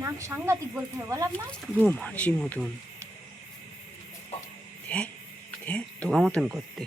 নাক সাংঘাতিক বলতে হবে বললাম না পুরো মানসির মতন তোকা মতন করতে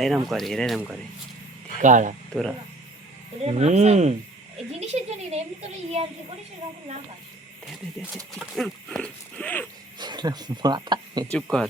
এরাম করে কারা তোরা জিনিসের জন্য না এমনি তোরা ইয়ার কি করিস এরকম না পাস মাথা চুপ কর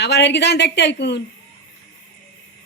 আবার আর কি জান দেখতে আই কোন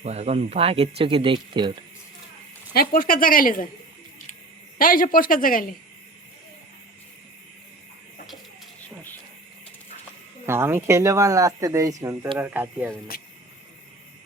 এখন বাঘের চোখে দেখতে ওর হ্যাঁ পোস্কার জাগাইলে যা হ্যাঁ এসে পোস্কার জাগাইলে আমি খেলে ভালো আসতে দেই শুন তোর আর কাটি হবে না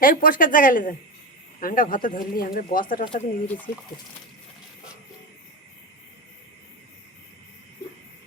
হ্যাঁ পোস্কার জাগাইলে যা আমরা ভাতে ধরলি আমরা বস্তা টস্তা নিয়ে গেছি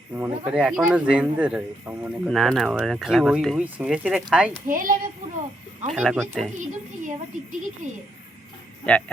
মনে করে এখনো জেন্দে রয়েছে মনে করে না ওরা খেলা করতে ওই ছিঁড়ে ছিঁড়ে খাই খেয়ে নেবে পুরো খেলা করতে ইঁদুর খেয়ে আবার টিকটিকি খেয়ে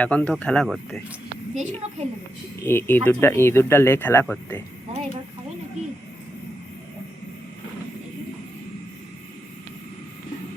এখন তো খেলা করতে সেই শুনো খেয়ে নেবে ইঁদুরটা লে খেলা করতে হ্যাঁ এবার খাবে নাকি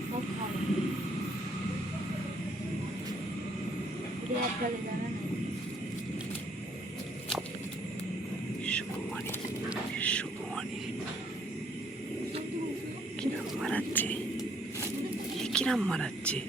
সব খাবে বিরাট গালে জানা নাই শুভমানি কিরাম মারাচ্ছে কিরাম মারাচ্ছে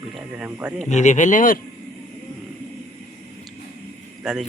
বিড়াল এরম করে মেরে ফেলে ওর তাদের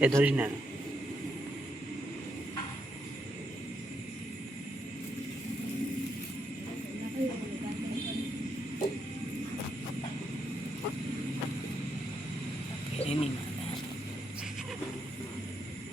এ ধরিস না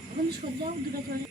এখন সোজাও দুটো চলে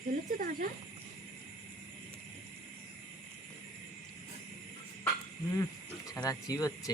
খেলেছে দাঁড়া সারা চিপ হচ্ছে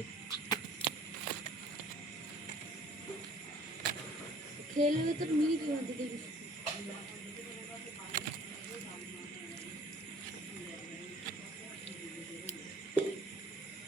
খেলে তোর মিনিট মধ্যে দেখিস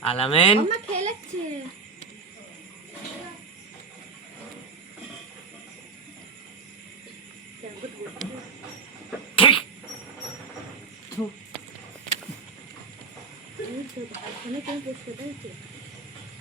আলামেন আমা খেলেছে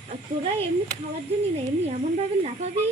আর তোরা এমনি খাওয়ার জন্য না এমনি এমন ভাবে না খাবি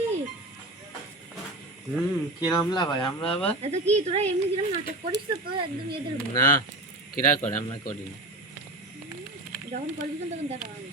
কিরাম ভাই আমরা আবার এটা কি তোরা এমনি যেরকম নাটক করিস তো একদম এদের না কিরা করে আমরা করি না যখন করবি তখন দেখা হবে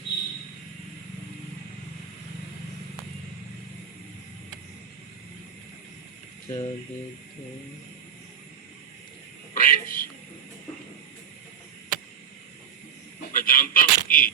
জানতাম কি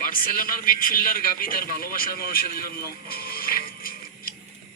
বার্সেলোনার মিডফিল্ডার গাবি তার ভালোবাসার মানুষের জন্য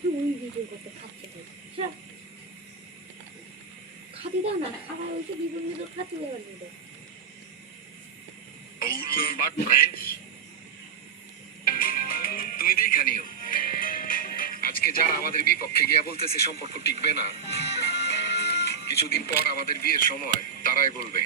তুই ভিডিও করতে খাচ্ছে খাতি দাও না খাবার হয়েছে বিভিন্ন খাতি দেওয়ার দিল বাট ফ্রেন্ডস তুমি দেখে নিও আজকে যারা আমাদের বিপক্ষে গিয়া বলতেছে সম্পর্ক টিকবে না কিছুদিন পর আমাদের বিয়ের সময় তারাই বলবে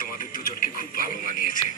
তোমাদের দুজনকে খুব ভালো মানিয়েছে